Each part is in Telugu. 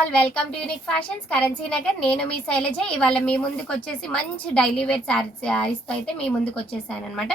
All welcome to unique fashions currency Nagar. నేను మీ శైలజ. ఇవాళ మీ ముందుకు వచ్చేసి మంచి డైలీ వేర్ శారీస్తో అయితే మీ ముందుకు వచ్చేసాను అనమాట.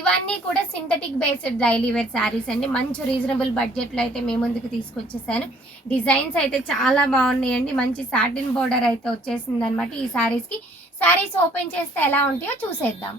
ఇవన్నీ కూడా synthetic based daily wear saris అండి. మంచి రీజనబుల్ బడ్జెట్లో అయితే మీ ముందుకు తీసుకొచ్చేసాను. డిజైన్స్ అయితే చాలా బాగున్నాయండి. మంచి సాటిన్ బోర్డర్ అయితే వచ్చేసింది అనమాట ఈ శారీస్కి. శారీస్ ఓపెన్ చేస్తే ఎలా ఉంటాయో చూసేద్దాం.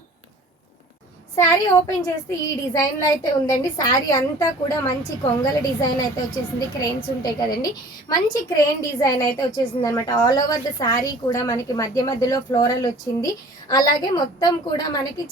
శారీ ఓపెన్ చేస్తే ఈ డిజైన్లో అయితే ఉందండి. శారీ అంతా కూడా మంచి కొంగల డిజైన్ అయితే వచ్చేసింది. క్రేన్స్ ఉంటాయి కదండి, మంచి క్రేన్ డిజైన్ అయితే వచ్చేసింది అనమాట. ఆల్ ఓవర్ ద శారీ కూడా మనకి మధ్య మధ్యలో ఫ్లోరల్ వచ్చింది. అలాగే మొత్తం కూడా మనకి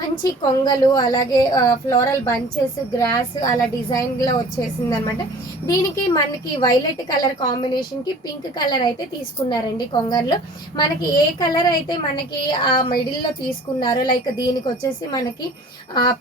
మంచి కొంగలు, అలాగే ఫ్లోరల్ బంచెస్, గ్రాస్ అలా డిజైన్లో వచ్చేసింది అనమాట. దీనికి మనకి వైలెట్ కలర్ కాంబినేషన్కి పింక్ కలర్ అయితే తీసుకున్నారండి. కొంగల్లో మనకి ఏ కలర్ అయితే మనకి ఆ మిడిల్లో తీసుకున్నారో, లైక్ దీనికి వచ్చేసి మనకి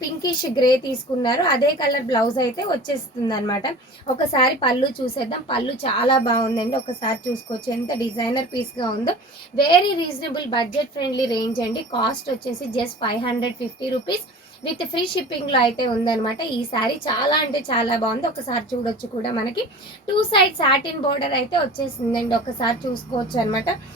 పింకిష్ గ్రే తీసుకున్నారు. అదే కలర్ బ్లౌజ్ అయితే వచ్చేస్తుంది అనమాట. ఒకసారి పళ్ళు చూసేద్దాం. పళ్ళు చాలా బాగుందండి, ఒకసారి చూసుకోవచ్చు ఎంత డిజైనర్ పీస్గా ఉందో. Very reasonable budget friendly range అండి. కాస్ట్ వచ్చేసి జస్ట్ 550 రూపీస్ విత్ ఫ్రీ షిప్పింగ్లో అయితే ఉందన్నమాట. ఈ శారీ చాలా అంటే చాలా బాగుంది. ఒకసారి చూడొచ్చు కూడా. మనకి 2 సైడ్ సాటిన్ బోర్డర్ అయితే వచ్చేసిందండి. ఒకసారి చూసుకోవచ్చు అనమాట.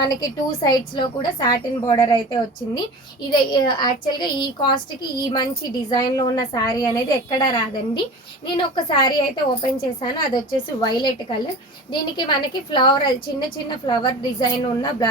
మనకి 2 సైడ్స్లో కూడా సాటిన్ బోర్డర్ అయితే వచ్చింది. ఇది యాక్చువల్గా ఈ కాస్ట్కి ఈ మంచి డిజైన్లో ఉన్న శారీ అనేది ఎక్కడా రాదండి. నేను ఒక శారీ అయితే ఓపెన్ చేశాను. అది వచ్చేసి వైలెట్ కలర్. దీనికి మనకి ఫ్లవర్, చిన్న చిన్న ఫ్లవర్ డిజైన్ ఉన్న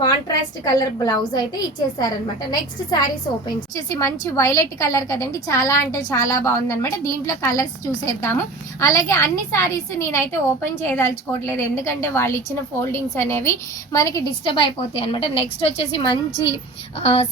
కాంట్రాస్ట్ కలర్ బ్లౌజ్ అయితే ఇచ్చేసారనమాట. నెక్స్ట్ శారీస్ ఓపెన్ చేసి మంచి వైలెట్ కలర్ కదండి, చాలా అంటే చాలా బాగుందనమాట. దీంట్లో కలర్స్ చూసేద్దాము. అలాగే అన్ని శారీస్ నేనైతే ఓపెన్ చేయదలుచుకోవట్లేదు, ఎందుకంటే వాళ్ళు ఇచ్చిన ఫోల్డింగ్స్ అనేవి మనకి డిస్టర్బ్ అయిపోతాయి అనమాట. నెక్స్ట్ వచ్చేసి మంచి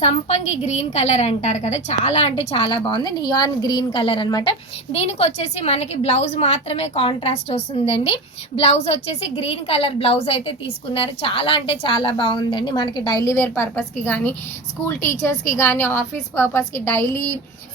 సంపంగి గ్రీన్ కలర్ అంటారు కదా, చాలా అంటే చాలా బాగుంది. నియాన్ గ్రీన్ కలర్ అనమాట. దీనికి వచ్చేసి మనకి బ్లౌజ్ మాత్రమే కాంట్రాస్ట్ వస్తుందండి. బ్లౌజ్ వచ్చేసి గ్రీన్ కలర్ బ్లౌజ్ అయితే తీసుకున్నారు. చాలా అంటే చాలా బాగుంది. మనకి డైలీ వేర్ పర్పస్కి కానీ, స్కూల్ టీచర్స్కి కానీ, ఆఫీస్ పర్పస్కి డైలీ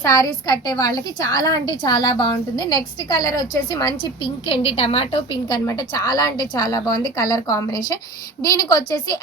శారీస్ కట్టే వాళ్ళకి చాలా అంటే చాలా బాగుంటుంది. నెక్స్ట్ కలర్ వచ్చేసి మంచి పింక్ అండి, టమాటో పింక్ అనమాట. చాలా అంటే చాలా బాగుంది కలర్ కాంబినేషన్. దీనికి వచ్చేసి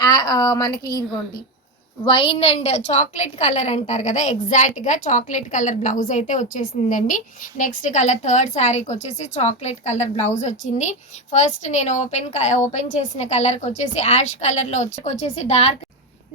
మనకి ఇదిగోండి వైన్ అండ్ చాక్లెట్ కలర్ అంటారు కదా, ఎగ్జాక్ట్గా చాక్లెట్ కలర్ బ్లౌజ్ అయితే వచ్చేసిందండి. నెక్స్ట్ కలర్ థర్డ్ శారీకి వచ్చేసి చాక్లెట్ కలర్ బ్లౌజ్ వచ్చింది. ఫస్ట్ నేను ఓపెన్ చేసిన కలర్కి వచ్చేసి యాష్ కలర్లో వచ్చేసి డార్క్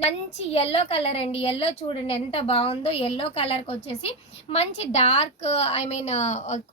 మంచి ఎల్లో కలర్ అండి. ఎల్లో చూడండి ఎంత బాగుందో. ఎల్లో కలర్కి వచ్చేసి మంచి డార్క్,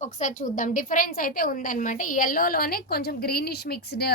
ఒకసారి చూద్దాం, డిఫరెన్స్ అయితే ఉందన్నమాట. ఎల్లోలోనే కొంచెం గ్రీనిష్ మిక్స్డ్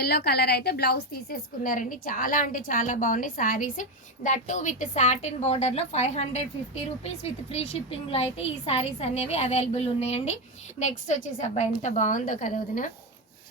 ఎల్లో కలర్ అయితే బ్లౌజ్ తీసేసుకున్నారండి. చాలా అంటే చాలా బాగున్నాయి శారీస్. దట్టు విత్ సాటిన్ బార్డర్లో 550 రూపీస్ విత్ ఫ్రీ షిప్పింగ్లో అయితే ఈ శారీస్ అనేవి అవైలబుల్ ఉన్నాయండి. నెక్స్ట్ వచ్చేసి అబ్బాయి ఎంత బాగుందో కదా వదిన,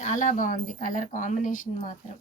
చాలా బాగుంది కలర్ కాంబినేషన్ మాత్రం.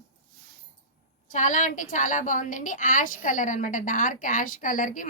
చాలా అంటే చాలా బాగుందండి. యాష్ కలర్ అనమాట, డార్క్ యాష్ కలర్కి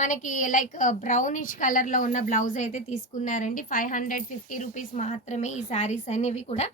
మనకి లైక్ బ్రౌనిష్ కలర్లో ఉన్న బ్లౌజ్ అయితే తీసుకున్నారండి. 550 రూపీస్ మాత్రమే ఈ శారీస్ అనేవి కూడా.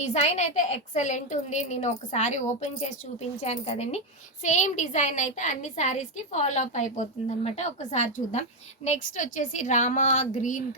డిజైన్ అయితే ఎక్సలెంట్ ఉంది. నేను ఒకసారి ఓపెన్ చేసి చూపించాను కదండి, సేమ్ డిజైన్ అయితే అన్ని శారీస్కి ఫాలో అప్ అయిపోతుంది అనమాట. ఒకసారి చూద్దాం. నెక్స్ట్ వచ్చేసి రామా గ్రీన్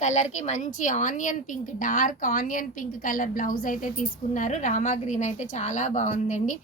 కలర్కి మంచి onion pink, dark onion pink colour blouse అయితే తీసుకున్నారు. రామా గ్రీన్ అయితే చాలా బాగుందండి.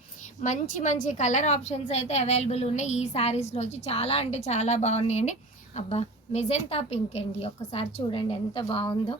మంచి మంచి కలర్ ఆప్షన్స్ అయితే అవైలబుల్ ఉన్నాయి ఈ శారీస్లో వచ్చి. చాలా అంటే చాలా బాగున్నాయండి. అబ్బా మెజెంతా పింక్ అండి, ఒక్కసారి చూడండి ఎంత బాగుందో.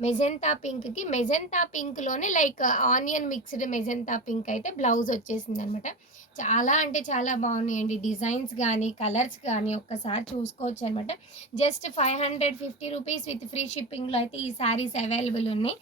మెజెంతా పింక్లోనే like onion mixed magenta pink అయితే బ్లౌజ్ వచ్చేసింది అనమాట. చాలా అంటే చాలా బాగున్నాయండి డిజైన్స్ కానీ, కలర్స్ కానీ. ఒక్కసారి చూసుకోవచ్చు అనమాట. జస్ట్ 550 రూపీస్ విత్ ఫ్రీ షిప్పింగ్లో అయితే ఈ శారీస్ అవైలబుల్ ఉన్నాయి.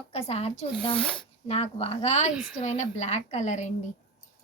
ఒక్కసారి చూద్దాము. నాకు బాగా ఇష్టమైన బ్లాక్ కలర్ అండి.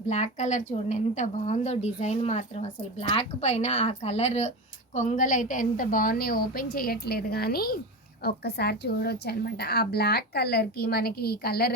బ్లాక్ కలర్ చూడండి ఎంత బాగుందో డిజైన్ మాత్రం. అసలు బ్లాక్ పైన ఆ కలర్ కొంగలు అయితే ఎంత బాగున్నాయి. ఓపెన్ చేయట్లేదు కానీ ఒక్కసారి చూడవచ్చు అనమాట. ఆ బ్లాక్ కలర్కి మనకి ఈ కలర్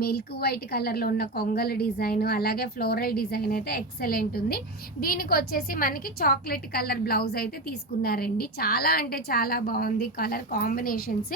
మిల్క్ వైట్ కలర్లో ఉన్న కొంగల డిజైన్, అలాగే ఫ్లోరల్ డిజైన్ అయితే ఎక్సలెంట్ ఉంది. దీనికి వచ్చేసి మనకి చాక్లెట్ కలర్ బ్లౌజ్ అయితే తీసుకున్నారండి. చాలా అంటే చాలా బాగుంది కలర్ కాంబినేషన్స్.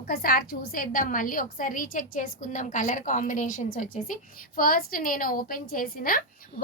ఒకసారి చూసేద్దాం, మళ్ళీ ఒకసారి రీచెక్ చేసుకుందాం కలర్ కాంబినేషన్స్ వచ్చేసి. ఫస్ట్ నేను ఓపెన్ చేసిన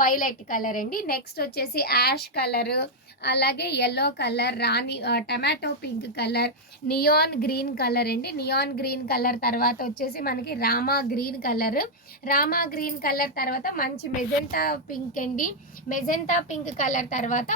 వైలెట్ కలర్ అండి. నెక్స్ట్ వచ్చేసి యాష్ కలర్, అలాగే yellow colour, tomato pink colour, neon green colour అండి. నియాన్ గ్రీన్ కలర్ తర్వాత వచ్చేసి మనకి రామా గ్రీన్ కలర్ తర్వాత మంచి మెజెంటా పింక్ అండి. మెజెంటా పింక్ కలర్ తర్వాత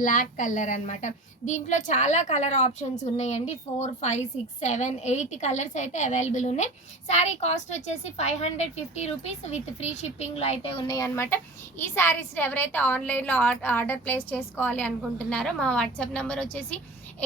బ్లాక్ కలర్ అనమాట. దీంట్లో చాలా కలర్ ఆప్షన్స్ ఉన్నాయండి. 4, 5, 6, 7, 8 కలర్స్ అయితే అవైలబుల్ ఉన్నాయి. శారీ కాస్ట్ వచ్చేసి 550 రూపీస్ విత్ ఫ్రీ షిప్పింగ్లో అయితే ఉన్నాయి అనమాట. ఈ శారీస్ ఎవరైతే ఆన్లైన్లో ఆర్డర్ ప్లేస్ చేసుకోవాలి అనుకుంటున్నారో మా వాట్సాప్ నెంబర్ వచ్చేసి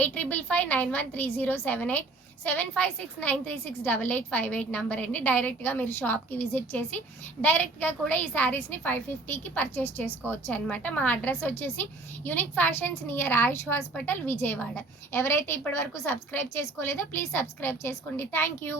855913078756936888 నెంబర్ అండి. డైరెక్ట్గా మీరు షాప్కి విజిట్ చేసి డైరెక్ట్గా కూడా ఈ శారీస్ని 550కి పర్చేస్ చేసుకోవచ్చు అనమాట. మా అడ్రస్ వచ్చేసి యూనిక్ ఫ్యాషన్స్ నియర్ ఆయుష్ హాస్పిటల్, విజయవాడ. ఎవరైతే ఇప్పటివరకు సబ్స్క్రైబ్ చేసుకోలేదో ప్లీజ్ సబ్స్క్రైబ్ చేసుకోండి. Thank you.